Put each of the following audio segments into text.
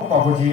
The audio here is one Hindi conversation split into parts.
बाबूजी,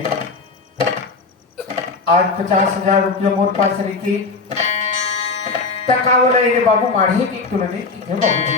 आज 50,000 रुपये मोर पास रही तकावला रे बाबू माढ़े की तुलने किथे बाबूजी।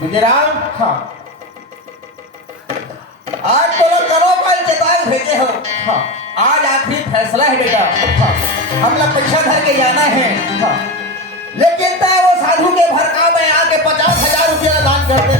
गुजराम, हाँ आज तो लोग करो कल चेताई भेजे हो। हाँ आज आखिरी फैसला है बेटा। हाँ हम लोग पैसा धर के जाना है, हाँ लेकिन तय वो साधु के भड़काव में आके 50,000 रुपया दान कर दे।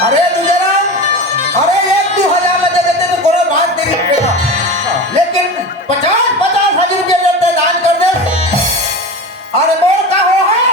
अरे गुजराम, अरे 1-2 हजार में दे देते तो कोई बात नहीं बेटा, लेकिन 50,000 रुपया देते दान कर दे। अरे मोर का हो है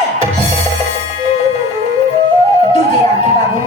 दूजे राम के बाबू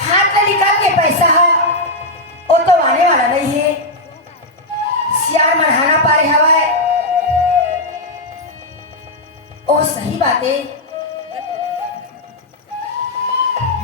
हाथ में निकाल के पैसा है वो तो आने वाला नहीं है। सियार मरहाना पारे हवाए ओ सही बात है।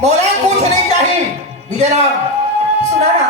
मोला कुछ नहीं चाहिए गुजराम। सुना ना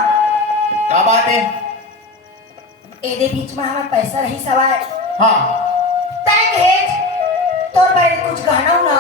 क्या बात है? एदे बीच में हमारा पैसा रही सवाए हाँ तय कहे तो भाई कुछ गहना ना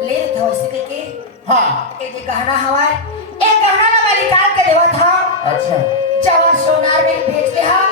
ले लेते हो इसे के हाँ। एदे गहना हवाए एक गहना ना मैं निकाल के देवा था। अच्छा जवा सोनार में भेज के हाँ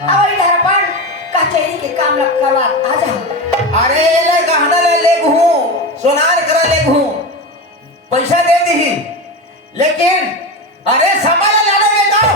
अब इधर पर कचहरी के काम लग करवा आ जाओ। अरे ले गहना ले घूम सोनार करा ले घूम पैसा दे दी, लेकिन अरे सामान लाने में जाओ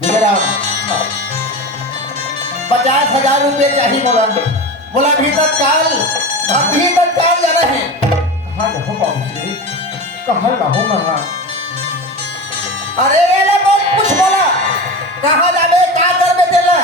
गुजराम। 50,000 रुपये चाहिए मोला। मोला भी तत्काल जाना है। कहाँ रहो बाबूजी, कहाँ रहो मैं। अरे ये ले बोल कुछ बोला कहाँ जावे क्या करवे तेला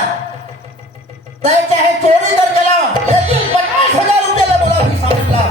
तय चाहे चोरी करके ला, लेकिन 50,000 रुपये ले बोला भी समझ ला।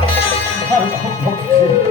कहाँ रहो बाबूजी।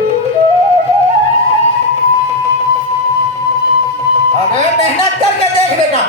अगर मेहनत करके देख बेटा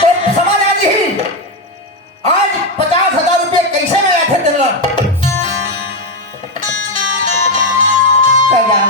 तो समझ आ जी। आज 50,000 रुपये कैसे में आते तेला क्या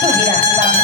दूजे राम के बाबू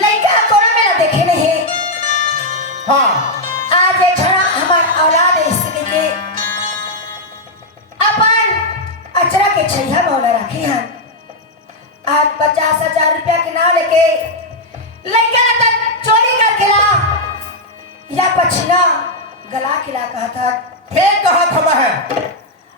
लड़का कोना में ना देखे नहीं। हाँ आज एक छड़ा हमार औलाद है इसके के अपन अचरा के छैया मौला रखी हैं। आज 50,000 रुपया के नाम लेके लड़का ना तक चोरी करके ला या पछिना गला खिला कहा था। ठीक कहा था मैं।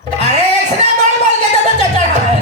अरे इसने बोल के तो चचा है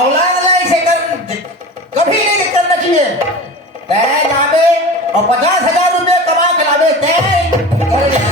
औलाद ला इसे कर कभी नहीं करना चाहिए। तय जावे और 50,000 रुपये कमा के लावे तय और बेटा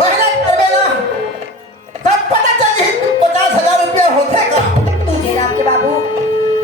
मेहनत करवे ना सब पता चल जी 50,000 रुपये होते का। दूजे राम के बाबू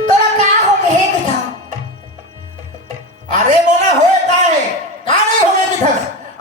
तोरा का हो के हे कथा। अरे बोला होए का है का नहीं होगे कि थस।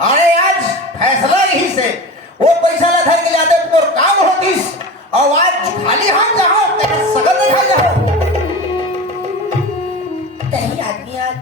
अरे आज फैसला यही से वो पैसा ला धर के जाते तो काम होतीस और आज खाली हाथ जाओ तेरा सगन दिखा जाओ। तही आदमी आज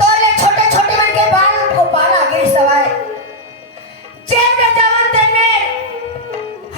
तोरे छोटे छोटे मन के बाल को पाल आगे सवाए जेब में जवन तेने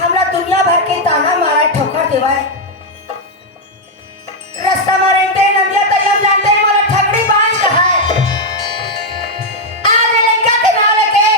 हमरा दुनिया भर के ताना मारा ठोकर देवाए। रास्ता मारे ते नदिया तयम जानते हैं मोला ठगड़ी बाज कहा है। आज लड़का के नाम लेके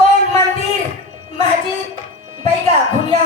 कौन मंदिर मस्जिद बैगा भुनिया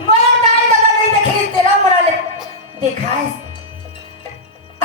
मोर दाई दादा नहीं देखी तेरा मोरा ले देखा है।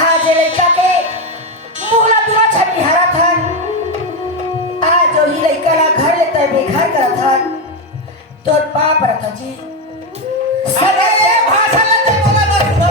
आज लड़का के मुहला दूरा छपी हरा था। आज जो ही लड़का ला घर लेता है बेघर करा था तो पाप रखा जी। अरे ये भाषा लेते बोला ना सुना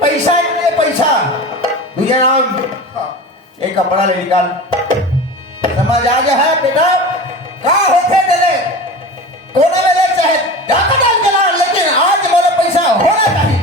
पैसा है पैसा तुझे नाम एक कपड़ा ले निकाल समझ आ जा है बेटा का होते चले कोने में ले चाहे डाका डाल के ला, लेकिन आज मोला पैसा होना चाहिए।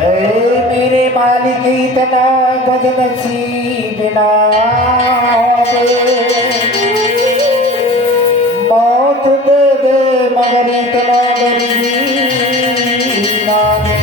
ए मेरे मालिक इतना बदनसीब ना होवे, मौत दे दे मगर इतना गरीबी ना दे।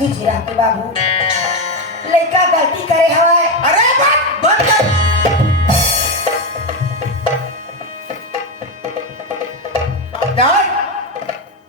दूसरा के बाबू लड़का गलती करे हवाए। अरे बात बंद कर। जान,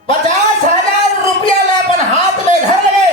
50,000 रुपया ला अपन हाथ में घर लगे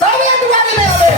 तब ये दुकान में आवे।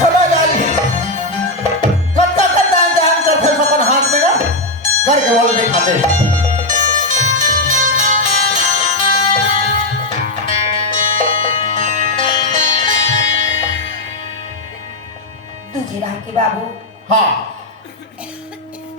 समझ आ रही कब तक जान जान कर फिर अपन हाथ में ना घर के बोल दिखाते। दूसरा के बाबू हाँ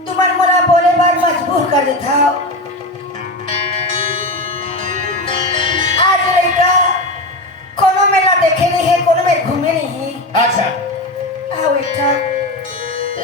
तुम्हार मोरा बोले बार मजबूर कर देता हो। आज लड़का कोनो मेला देखे नहीं है, कोनो में घूमे नहीं है। अच्छा आओ बेटा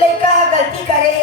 लड़का गलती करे,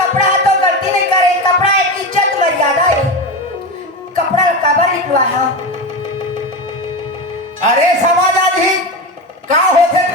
कपड़ा तो गलती नहीं करे, कपड़ा एक इज्जत मर्यादा है, कपड़ा कबर निकलवा है। अरे समाज आज ही का होते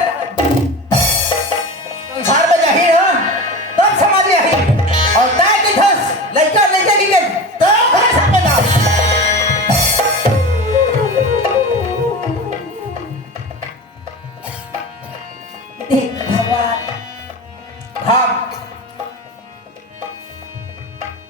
संसार में जाही ना तब समाज जाही और ताय की धस लड़का लेके की गई तब घर समझना। देख भगवान हाँ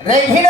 रही न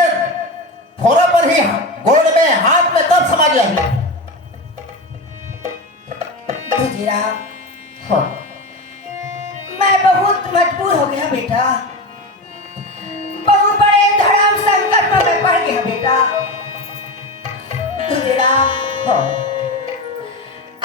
फोरा पर ही गोड़ में हाथ में तब समाज जाही। दूसरा हाँ मैं बहुत मजबूर हो गया बेटा, बहुत बड़े धर्म संकट में मैं पड़ गया बेटा। दूसरा हाँ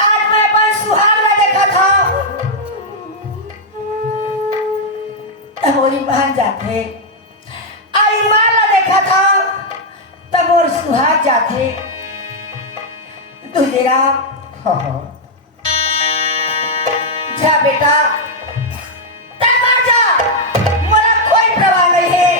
आज मैं अपन सुहाग में देखा था तब वो ईमान जाते, आई माला देखा था तब और सुहाग जाते। दूसरा हाँ जा बेटा तब मर जा, मोरा कोई परवाह नहीं है।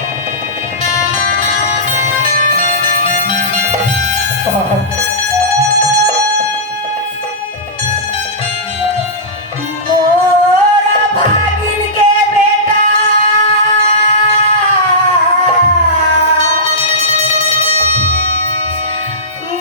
मोरा भागिन के बेटा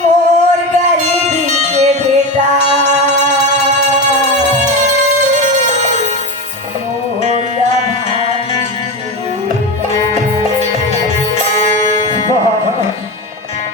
मोर गरीबी के बेटा मोरा भागिन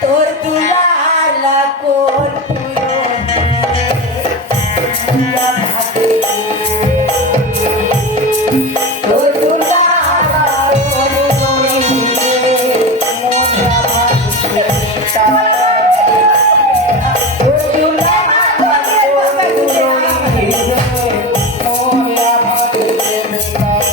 तोर दुलार ला कोन पुयो मोरा भागिन तोर दुलार ला कोन पुयो मोरा भागिन तोर दुलार ला कोन पुयो मोरा भागिन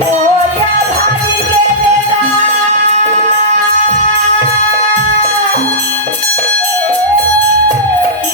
मोरा भागिन के बेटा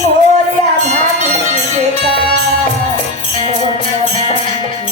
मोरिया भागिन के बेटा मोरिया भागिन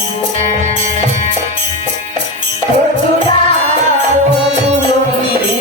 ओ दुलारो दुलोरी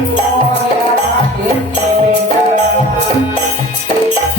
मोरिया भागिन के बेटा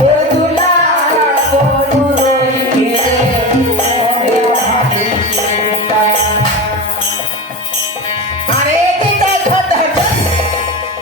ओ दुलारो दुलोरी मोरिया भागिन के बेटा। अरे कितना खत है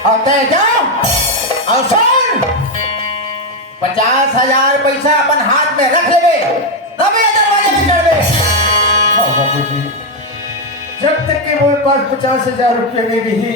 और तय जाओ और सुन 50,000 पैसा अपन हाथ में रख लेबे तब ये दरवाजे पे चढ़ बे। हाँ बाबूजी, जब तक के मेरे पास 50,000 रुपये नहीं रही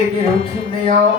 एक रोटी नहीं आओ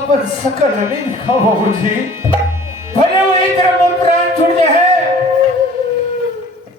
अपन सकल नहीं दिखाओ बाबूजी। भले वो एक तरह मोर प्राण छूट जाए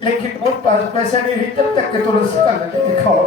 लेकिन मोर पास पैसा नहीं रही तब तक के तुरंत सकल नहीं दिखाओ।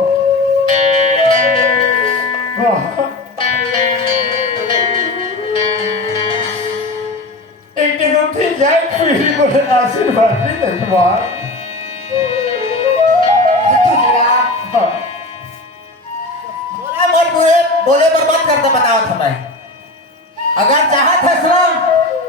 वाह एक दिन उठी जाए फिर बोले आशीर्वाद नहीं धन्यवाद। दूसरा हाँ बोला मत बोले पर बात करता बताओ तुम्हें। अगर चाहत है सुनो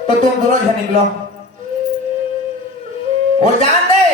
तो तुम दोनों से निकलो और जान दे।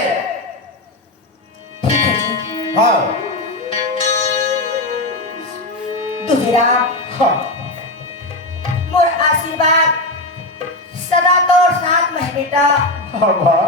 ठीक है जी। हाँ दूसरा हाँ मोर आशीर्वाद सदा तोर साथ में है बेटा। हाँ वाह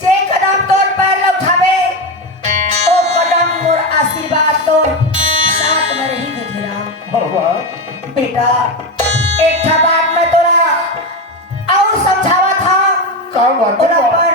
जे कदम तोर पैर उठावे ओ कदम मोर आशीर्वाद तोर साथ में वाह बेटा एक ठा बात मैं तोरा और समझावा था का बात और है अपन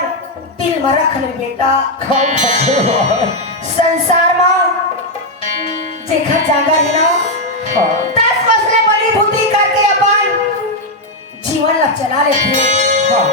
दिल में रख ले बेटा। का बात है संसार में जेखर जागा है ना हाँ 10 फसले बड़ी भूति करके अपन जीवन ला चला लेते हाँ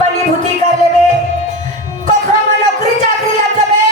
बड़ी भूति कर लेबे कोखरा में नौकरी चाकरी लग जाबे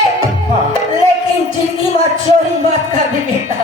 हाँ लेकिन जिंदगी में चोरी मत कर दे बेटा।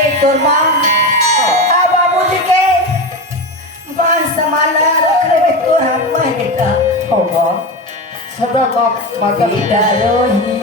एक तोर माँ आ बाबूजी के बांध संभाल रख ले तोर हाथ में बेटा। वाह सदा बाप माता बेटा रोही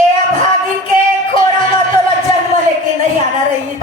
ए भागिन के खोरा में तोला जन्म लेके नहीं आना रही।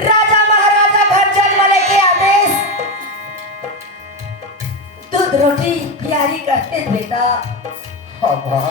राजा महाराजा घर जन्म लेके आदेश दूध रोटी प्यारी करते बेटा। वाह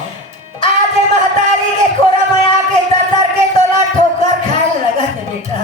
आज महतारी के खोरा में आके दर दर के तोला ठोकर खाए लगा थे बेटा।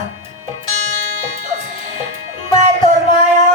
मैं तोर माया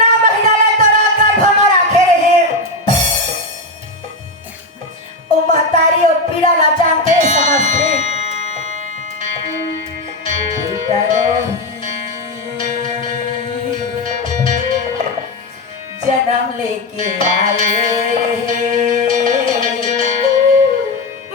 ना महीना ले तोरा गर्भ में रखे रहे ओ महतारी और पीड़ा ना जानते समझते बेटा रोही जन्म लेके आए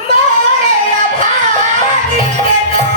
मोरे अभागी के बेटा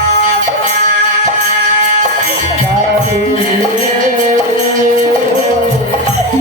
रोही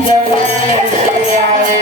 जन्म लेके आए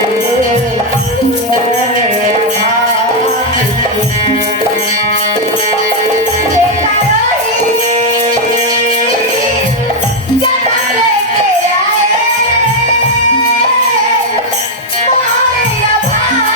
मोरे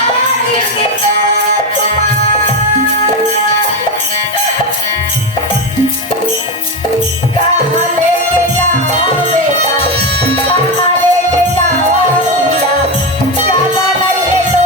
अभागी के कहाँ लेके जाओ बेटा कहाँ लेके जाओ भैया जाना नहीं है तो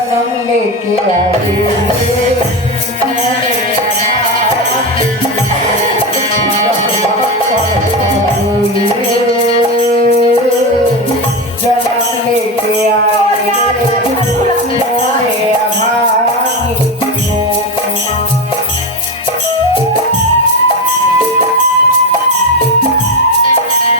जन्म लेके आए जन्म लेके आए मोरे अभागी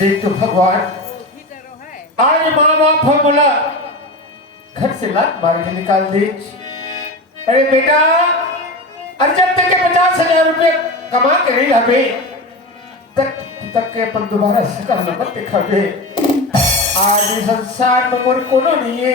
देख तो भगवान आज माँ बाप हो बोला घर से लात मार के निकाल दी। अरे बेटा अरे जब तक के 50,000 रुपये कमा के नहीं लावे तक के अपन दोबारा शकल मत दिखावे। आज इस संसार में मोर कोनो नहीं है।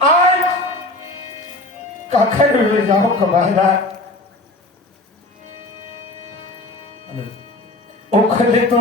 आज काखर ले जाओ कमाएगा ओखले तो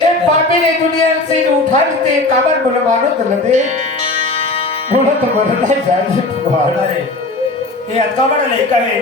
एक पापी ने दुनिया से उठा लेते काबर बोले मानो तो लदे बोला तो बोलना जाए भगवान। अरे ये अतकाबर लेकर है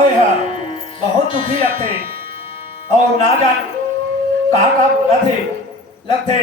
ओए हाँ बहुत दुखी लगते और ना जान कहाँ लगते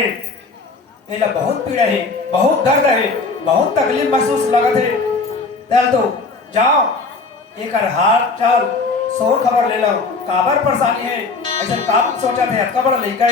ये लोग बहुत पीड़ा है बहुत दर्द है बहुत तकलीफ महसूस लगत है। चल तो जाओ एक हाथ चल शोर खबर ले लो काबर परेशानी है ऐसा काम सोचा थे अतकाबर लेकर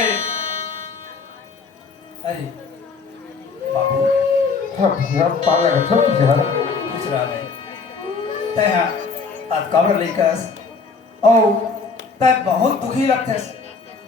अरे बाबू हाँ भैया पाला रखो यार कुछ रहा नहीं तय अतकाबर लेकर ओ तय बहुत दुखी लगते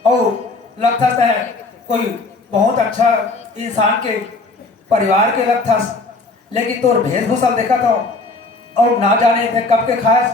ओ लगता है कोई बहुत अच्छा इंसान के परिवार के लगता लेकिन तोर वेशभूषा देखा था और ना जाने थे कब के खास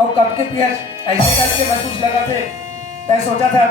और कब के पियास ऐसे करके महसूस लगा थे तय सोचा था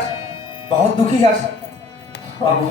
बहुत दुखी है बाबू।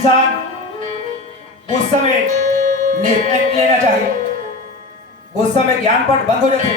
इंसान उस समय निर्णय नहीं लेना चाहिए। उस समय ज्ञान पट बंद हो जाते,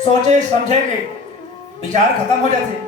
सोचे समझे के विचार खत्म हो जाते।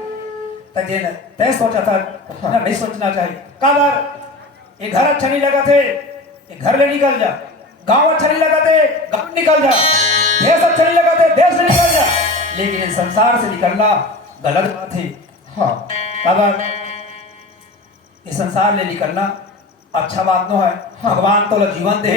तय सोचा था ना, नहीं सोचना चाहिए। का बार ये घर अच्छा नहीं लगा थे, ये घर ले निकल जा। गांव अच्छा नहीं लगा थे, गांव निकल जा। देश अच्छा नहीं लगा थे, देश से निकल जा। लेकिन इस संसार से निकलना गलत बात है। हाँ का बार इस संसार ले निकलना अच्छा बात नो है। भगवान तो जीवन दे,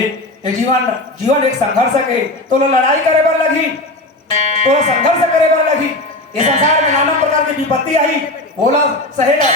ये जीवन एक संघर्ष है। तो लड़ाई करे बर लगी, तो संघर्ष करे बर लगी। इस संसार में नाना प्रकार की विपत्ति आई, बोला सहेला,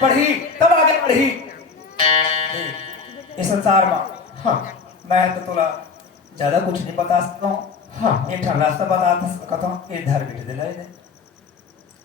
पढ़ी तब आगे बढ़ी। इस संसार में हाँ मैं तो तोला ज्यादा कुछ नहीं बता सकता हूँ। हाँ एक ठन रास्ता बता सकता हूँ, ये धर बेटे दे ले,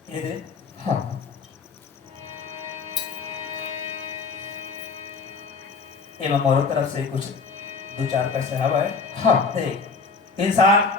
ये दे। हाँ एवं औरों तरफ से कुछ 2-4 पैसे हवा है। हाँ देख, इंसान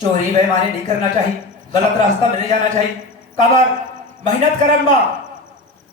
चोरी बेईमानी नहीं करना चाहिए, गलत रास्ता में नहीं जाना चाहिए। काबर मेहनत करन मा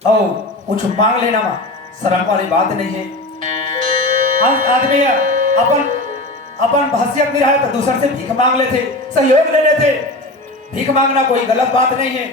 और कुछ मांग लेना मा शर्म वाली बात नहीं है। आदमी अपन हैसियत नहीं रहा तो दूसरे से भीख मांग लेते, सहयोग ले लेते। भीख मांगना कोई गलत बात नहीं है।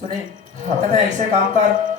सुने, कहते ऐसे काम कर।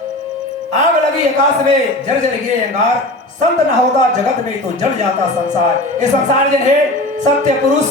आग लगी आकाश में, जर जर गिरे अंगार। संत न होता जगत में तो जल जाता संसार। ये संसार जिन है सत्य पुरुष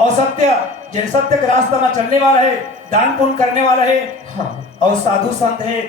और जिन सत्य के रास्ता में चलने वाला है, दान पुण्य करने वाला है, हाँ और साधु संत है,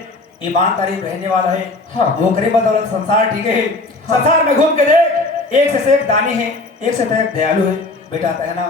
ईमानदारी रहने वाला है। हाँ। वो करे बदौलत संसार ठीक है। संसार में घूम के देख, एक से एक दानी है, एक से एक दयालु है। बेटा कहना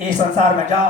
ये संसार में जा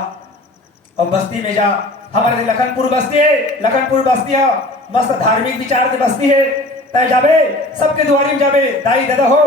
और बस्ती में जा। हमारे लखनपुर बस्ती है, लखनपुर बस्ती है, मस्त धार्मिक विचार की बस्ती है। तय जाबे, सबके दुआरी में जाबे, दाई दादा हो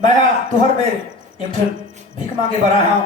मैं तुहर में एक भीख मांगे बरा है।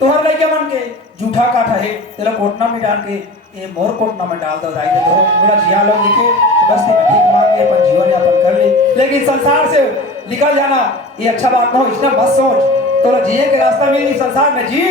तुहर लगे मन के जूठा काठा है, तेरा कोटना में डाल के ये मोर कोटना में डाल दो, दाई दादा हो बोला जिया लोग लिखे बस्ती में भीख मांगे अपन जीवन यापन कर ले। लेकिन संसार से निकल जाना ये अच्छा बात ना हो, इतना मत सोच। तो जिये के रास्ता मिली, संसार में जी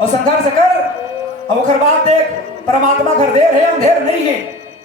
और संघर्ष कर। अब ओकर बात देख, परमात्मा घर देर है अंधेर नहीं है।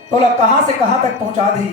तो लोग कहां से कहां तक पहुंचा दी।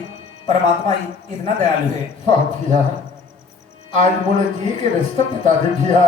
परमात्मा ही इतना दयालु है। हाँ भैया, आज बोले जी के रास्ता बता दे भैया।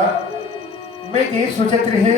मैं ये सोचत रही,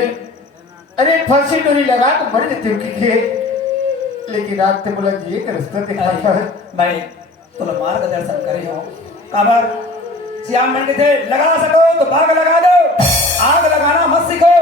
अरे फांसी डोरी लगा तो मर जाते के, लेकिन आज तो बोला जी के रास्ता दिखा है। मैं तो मार्गदर्शन करे हो। काबर श्याम मन के थे, लगा सको तो बाग लगा दो, आग लगाना मत सीखो।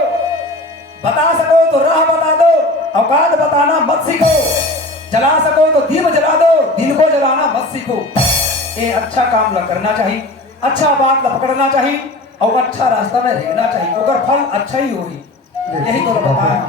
बता सको तो राह बता दो, औकात बताना मत सीखो। जला सको तो दीप जला दो, दिल को जलाना मत सीखो। ये अच्छा काम ला करना चाहिए, अच्छा बात ला पकड़ना चाहिए और अच्छा रास्ता में रहना चाहिए। ओकर फल अच्छा ही होगी। यही तो बताया।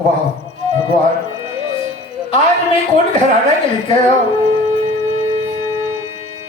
वाह भगवान, आज मैं कौन घराना के लिखे हो,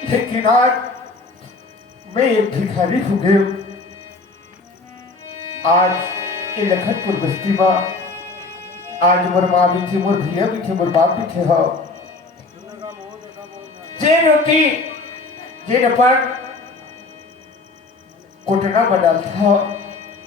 लेकिन आज मैं एक भिखारी हो गए। आज ये लखनपुर बस्ती में आज मोर माँ भी थी, मोर भैया भी थे, मोर बाप भी थे। हो जे रोटी जे अपन कोटना में डालता,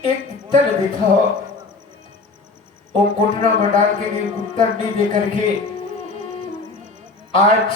एक उत्तर देखा हो, वो कोटना में डाल के लिए उत्तर नहीं दे करके आज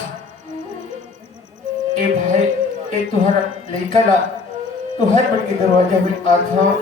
ए भाई ए तुहरा लेकर तुहर बन के दरवाजा में आता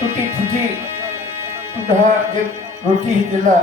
टूटी फूटी टूटा जब रोटी ही दिला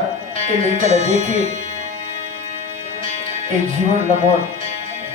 ये लेकर देखे ये जीवन लमोर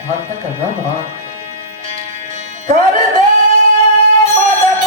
भार तक करना भार कर दे मदद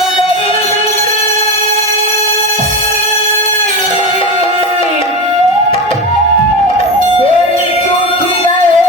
तेरी टूटी गए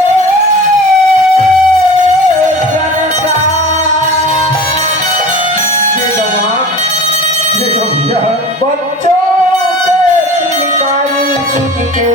ये दवा ये भैया बच्चों के निकाली सुन के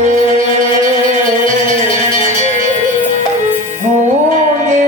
गूंगे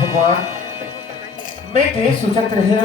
भगवान मैं के सोचत रहे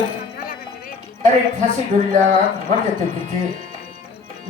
अरे फांसी डोरिया मर जाते किथे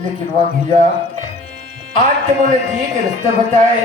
लेकिन वह भैया आज तो बोले दिए के रास्ता बताए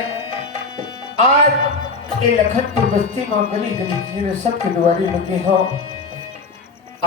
आज ये लखनपुर बस्ती में गली गली की सबके दुआरी लगे हो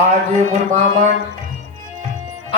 आज मोर मामन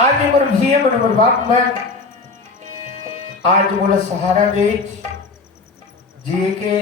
आज मोर भैया मोर बाप मन आज बोला सहारा बेच जिए के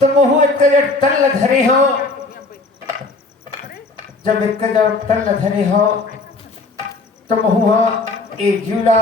तो महू एक तल धरे हो जब एक तल धरे हो तो महू एक झूला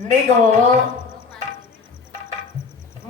नहीं गो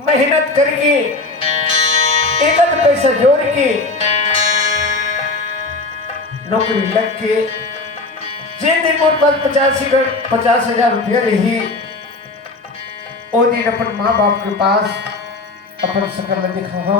मेहनत करके एक पैसा जोड़ के नौकरी लग के जिन दिन मोर पास 50,000 रुपया रही ओ दिन अपन माँ बाप के पास अपन सकल दिखा हो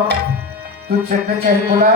तू चलना चाहिए बोला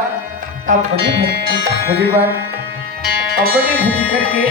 अब भजी बार अपनी भजी करके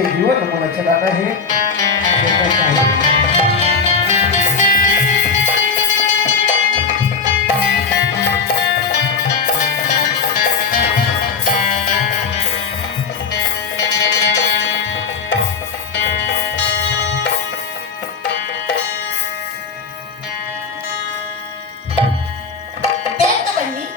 एक जीवन नमूना चलाना है चलना चाहिए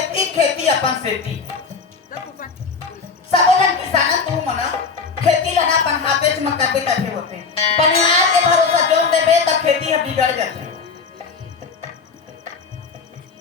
खेती सबोधन किसान तू मना खेती लना अपन हाथे में करते करते होते पनिहार के भरोसा जोन देबे त खेती ह बिगड़ जाती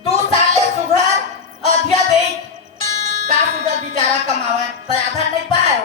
2 साल ले सुघर अधिया दे का सुघर बेचारा कमावे त आधा नहीं पाए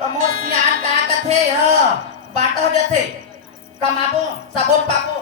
कमोर सियान का कथे ह बाट हो जाते कमाबो सबोल पाबो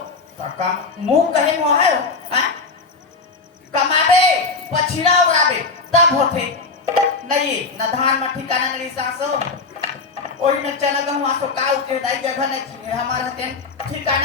का मुंह कहे मो है हां कमाबे पछिना उड़ाबे तब होते नहीं न धान में ठिकाना नहीं सासो ओही में चना गहूं आसो का उके दाई जगह नहीं हमारा तेन ठिकाना